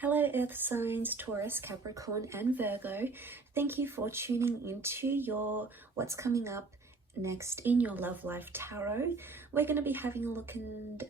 Hello Earth signs, Taurus, Capricorn and Virgo. Thank you for tuning into your what's coming up next in your love life tarot. We're going to be having a look and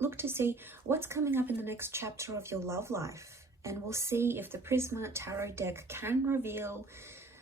look to see what's coming up in the next chapter of your love life. And we'll see if the Prisma Tarot deck can reveal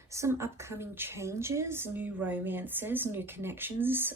some upcoming changes, new romances, new connections,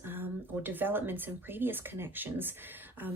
or developments in previous connections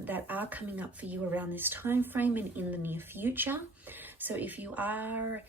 that are coming up for you around this time frame and in the near future. So if you are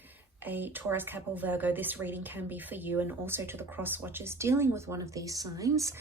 a Taurus, Cap or Virgo, this reading can be for you, and also to the cross watchers dealing with one of these signs,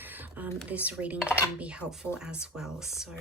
this reading can be helpful as well. So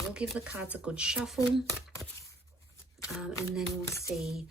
we'll give the cards a good shuffle, and then we'll see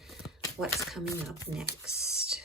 what's coming up next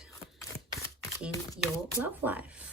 in your love life.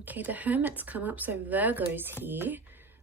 Okay, the Hermit's come up, so Virgo's here.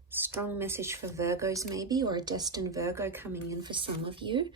Strong message for Virgos maybe, or a destined Virgo coming in for some of you.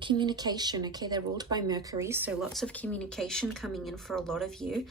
Communication, okay, they're ruled by Mercury, so lots of communication coming in for a lot of you.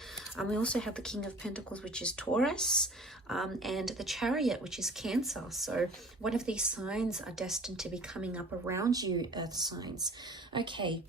We also have the King of Pentacles, which is Taurus, and the Chariot, which is Cancer. So one of these signs are destined to be coming up around you, Earth signs. Okay,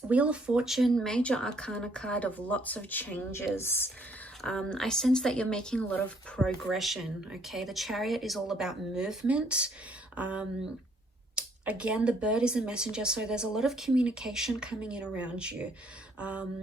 Wheel of Fortune, major arcana card of lots of changes. I sense that you're making a lot of progression, okay? The Chariot is all about movement. Again, the bird is a messenger, so there's a lot of communication coming in around you.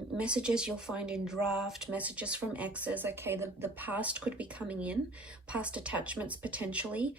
Messages you'll find in draft, messages from exes, okay? The past could be coming in, past attachments potentially.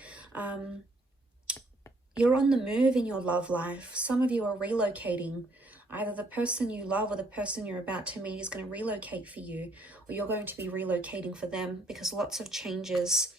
You're on the move in your love life. Some of you are relocating. Either the person you love or the person you're about to meet is going to relocate for you, or you're going to be relocating for them, because lots of changes.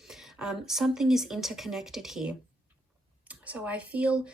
Something is interconnected here. So I feel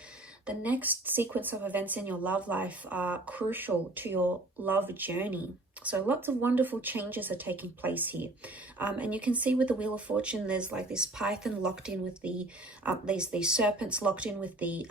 the next sequence of events in your love life are crucial to your love journey. So lots of wonderful changes are taking place here. And you can see with the Wheel of Fortune, there's like this python locked in with the, these serpents locked in with the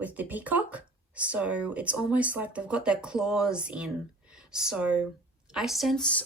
peacock. So it's almost like they've got their claws in. So I sense,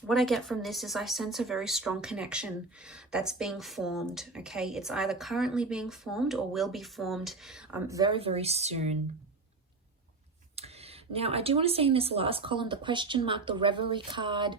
what I get from this is I sense a very strong connection that's being formed, okay? It's either currently being formed or will be formed very, very soon. Now, I do want to say in this last column, the question mark, the Reverie card,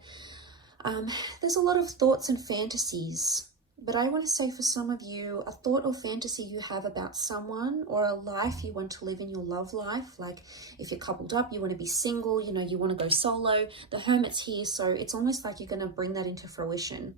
there's a lot of thoughts and fantasies. But I want to say for some of you, a thought or fantasy you have about someone or a life you want to live in your love life. Like if you're coupled up, you want to be single, you know, you want to go solo. The Hermit's here, so it's almost like you're going to bring that into fruition.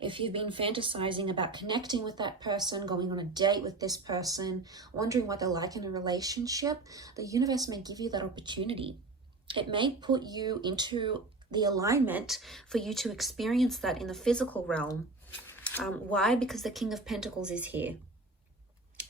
If you've been fantasizing about connecting with that person, going on a date with this person, wondering what they're like in a relationship, the universe may give you that opportunity. It may put you into the alignment for you to experience that in the physical realm. Why? Because the King of Pentacles is here.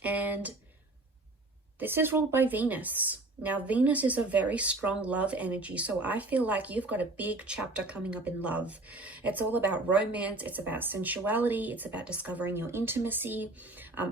And this is ruled by Venus. Now, Venus is a very strong love energy. So I feel like you've got a big chapter coming up in love. It's all about romance. It's about sensuality. It's about discovering your intimacy,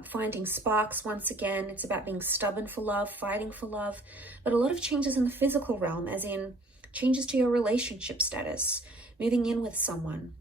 finding sparks once again. It's about being stubborn for love, fighting for love. But a lot of changes in the physical realm, as in changes to your relationship status, moving in with someone.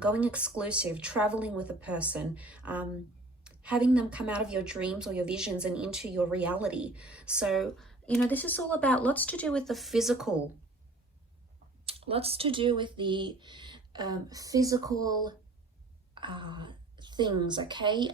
Going exclusive, traveling with a person, having them come out of your dreams or your visions and into your reality. So, you know, this is all about lots to do with the physical, lots to do with the physical things, okay?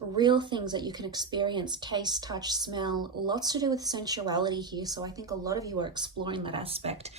Real things that you can experience, taste, touch, smell, lots to do with sensuality here. So I think a lot of you are exploring that aspect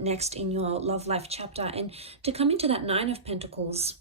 next in your love life chapter. And to come into that Nine of Pentacles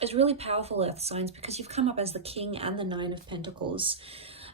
is really powerful, Earth signs, because you've come up as the King and the Nine of Pentacles.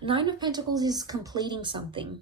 Nine of Pentacles is completing something.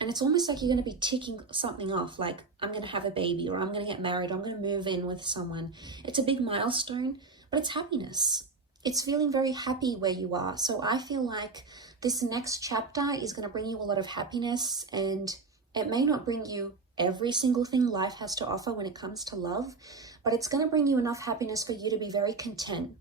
And it's almost like you're going to be ticking something off, like I'm going to have a baby, or I'm going to get married, or I'm going to move in with someone. It's a big milestone. But it's happiness. It's feeling very happy where you are. So I feel like this next chapter is going to bring you a lot of happiness, and it may not bring you every single thing life has to offer when it comes to love, but it's going to bring you enough happiness for you to be very content.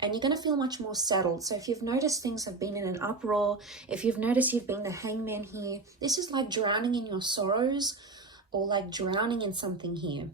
And you're going to feel much more settled. So if you've noticed things have been in an uproar, if you've noticed you've been the hangman here, this is like drowning in your sorrows or like drowning in something here.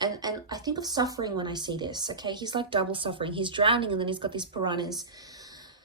And I think of suffering when I see this, okay? He's like double suffering. He's drowning and then he's got these piranhas.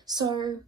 So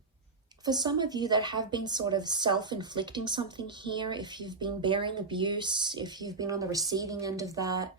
for some of you that have been sort of self-inflicting something here, if you've been bearing abuse, if you've been on the receiving end of that,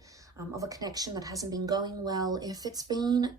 of a connection that hasn't been going well, if it's been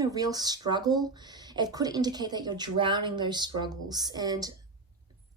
a real struggle, it could indicate that you're drowning those struggles. And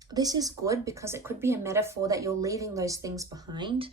this is good because it could be a metaphor that you're leaving those things behind,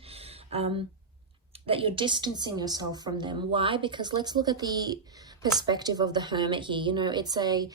that you're distancing yourself from them. Why? Because let's look at the perspective of the Hermit here. You know, it's a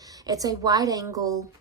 wide angle,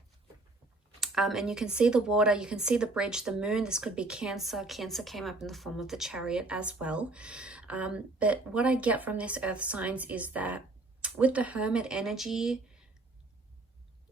and you can see the water, you can see the bridge, the moon. This could be Cancer. Cancer came up in the form of the Chariot as well. But what I get from this earth signs is that with the Hermit energy,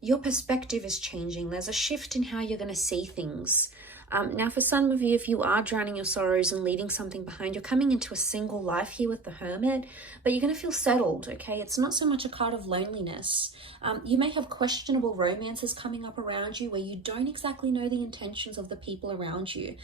your perspective is changing. There's a shift in how you're going to see things. Now, for some of you, if you are drowning your sorrows and leaving something behind, you're coming into a single life here with the Hermit, but you're going to feel settled, okay? It's not so much a card of loneliness. You may have questionable romances coming up around you where you don't exactly know the intentions of the people around you.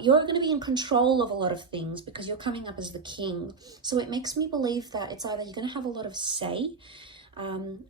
You're going to be in control of a lot of things because you're coming up as the king. So it makes me believe that it's either you're going to have a lot of say,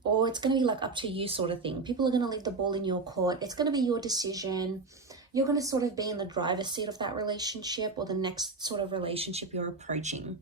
or it's going to be like up to you sort of thing. People are going to leave the ball in your court. It's going to be your decision. You're going to sort of be in the driver's seat of that relationship or the next sort of relationship you're approaching.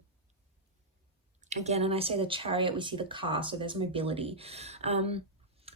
Again, and I say the Chariot, we see the car, so there's mobility.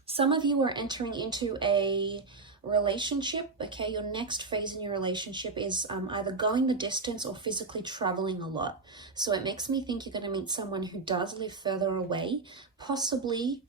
Some of you are entering into a relationship, okay? Your next phase in your relationship is either going the distance or physically traveling a lot. So it makes me think you're going to meet someone who does live further away, possibly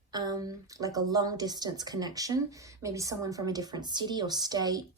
like a long distance connection, maybe someone from a different city or state,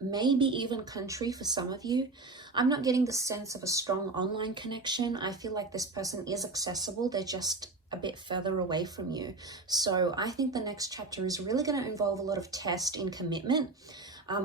maybe even country for some of you. I'm not getting the sense of a strong online connection. I feel like this person is accessible. They're just a bit further away from you. So I think the next chapter is really going to involve a lot of test in commitment,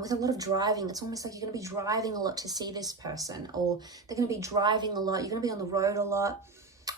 with a lot of driving. It's almost like you're going to be driving a lot to see this person, or they're going to be driving a lot. You're going to be on the road a lot.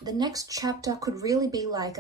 The next chapter could really be like,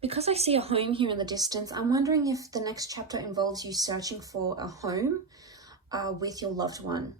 because I see a home here in the distance, I'm wondering if the next chapter involves you searching for a home with your loved one,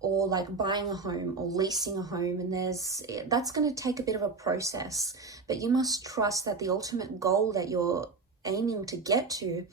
or like buying a home or leasing a home. And that's going to take a bit of a process, but you must trust that the ultimate goal that you're aiming to get to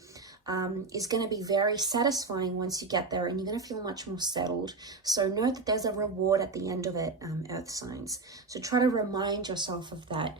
is going to be very satisfying once you get there, and you're going to feel much more settled. So know that there's a reward at the end of it, earth signs. So try to remind yourself of that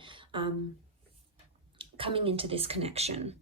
coming into this connection.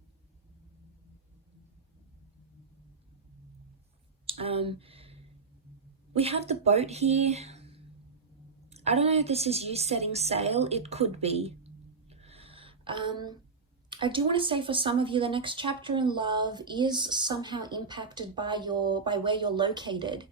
We have the boat here. I don't know if this is you setting sail. It could be. I do want to say for some of you, the next chapter in love is somehow impacted by where you're located.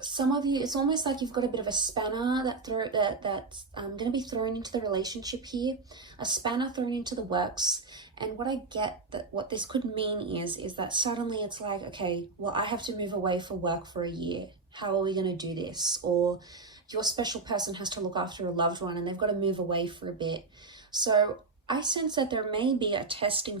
Some of you, it's almost like you've got a bit of a spanner that's going to be thrown into the relationship here, a spanner thrown into the works. And what I get, that what this could mean is that suddenly it's like, okay, well, I have to move away for work for a year. How are we going to do this? Or your special person has to look after a loved one and they've got to move away for a bit. So I sense that there may be a testing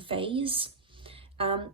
phase,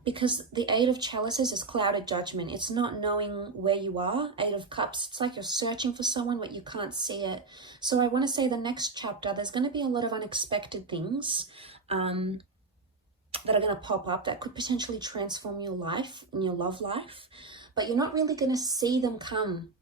because the Eight of Chalices is clouded judgment. It's not knowing where you are. Eight of Cups, it's like you're searching for someone but you can't see it. So I want to say the next chapter, there's going to be a lot of unexpected things that are going to pop up that could potentially transform your life and your love life, but you're not really going to see them come.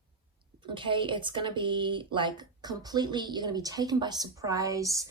Okay, it's going to be like completely, you're going to be taken by surprise.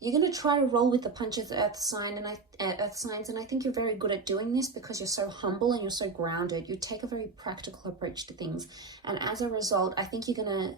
You're going to try to roll with the punches, earth signs, and I think you're very good at doing this because you're so humble and you're so grounded. You take a very practical approach to things, and as a result, I think you're going to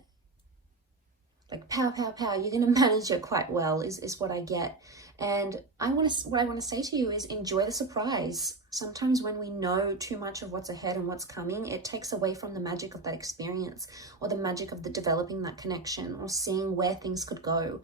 like pow, pow, pow. You're going to manage it quite well, is what I get. And what I want to say to you is enjoy the surprise. Sometimes when we know too much of what's ahead and what's coming, it takes away from the magic of that experience, or the magic of the developing that connection, or seeing where things could go.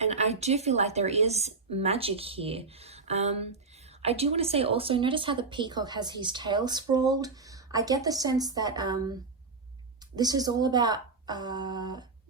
And I do feel like there is magic here. I do want to say also, notice how the peacock has his tail sprawled. I get the sense that this is all about,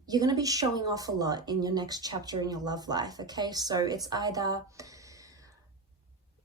you're going to be showing off a lot in your next chapter in your love life, okay? So it's either,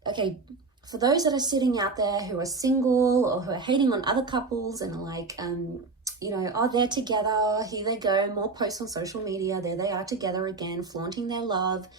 okay, For those that are sitting out there who are single or who are hating on other couples and are like, you know, oh, they're together, here they go, more posts on social media, there they are together again, flaunting their love.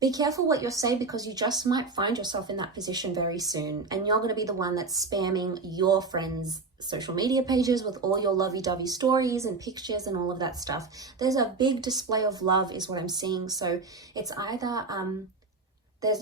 Be careful what you say, because you just might find yourself in that position very soon, and you're going to be the one that's spamming your friends' social media pages with all your lovey-dovey stories and pictures and all of that stuff. There's a big display of love is what I'm seeing. So it's either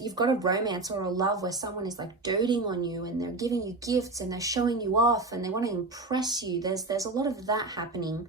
you've got a romance or a love where someone is like doting on you and they're giving you gifts and they're showing you off and they want to impress you. There's a lot of that happening.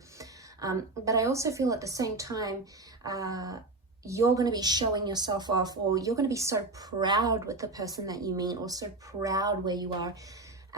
But I also feel at the same time, you're going to be showing yourself off, or you're going to be so proud with the person that you meet, or so proud where you are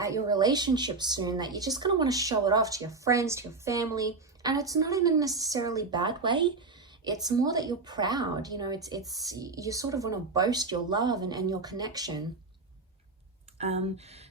at your relationship soon, that you're just going to want to show it off to your friends, to your family. And it's not in a necessarily bad way. It's more that you're proud, you know, it's you sort of want to boast your love and your connection.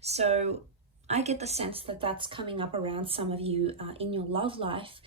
So I get the sense that that's coming up around some of you in your love life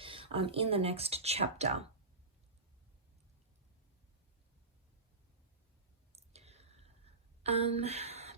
in the next chapter.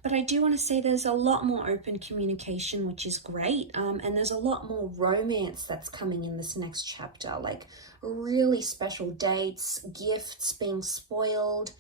But I do want to say there's a lot more open communication, which is great. And there's a lot more romance that's coming in this next chapter, like really special dates, gifts, being spoiled,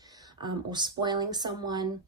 or spoiling someone,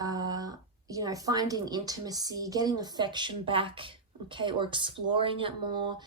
you know, finding intimacy, getting affection back, okay, or exploring it more.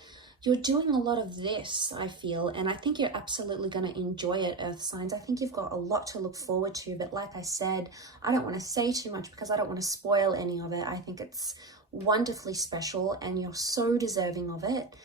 You're doing a lot of this, I feel, and I think you're absolutely going to enjoy it, Earth signs. I think you've got a lot to look forward to, but like I said, I don't want to say too much because I don't want to spoil any of it. I think it's wonderfully special and you're so deserving of it.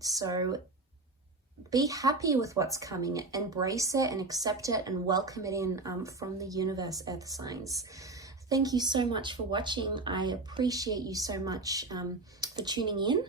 So be happy with what's coming, embrace it and accept it and welcome it in from the universe, Earth signs. Thank you so much for watching. I appreciate you so much for tuning in.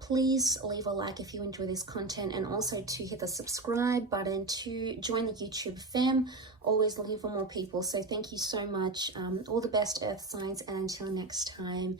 Please leave a like if you enjoy this content, and also to hit the subscribe button to join the YouTube fam. Always looking for more people. So thank you so much. All the best, Earth signs, and until next time,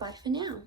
bye for now.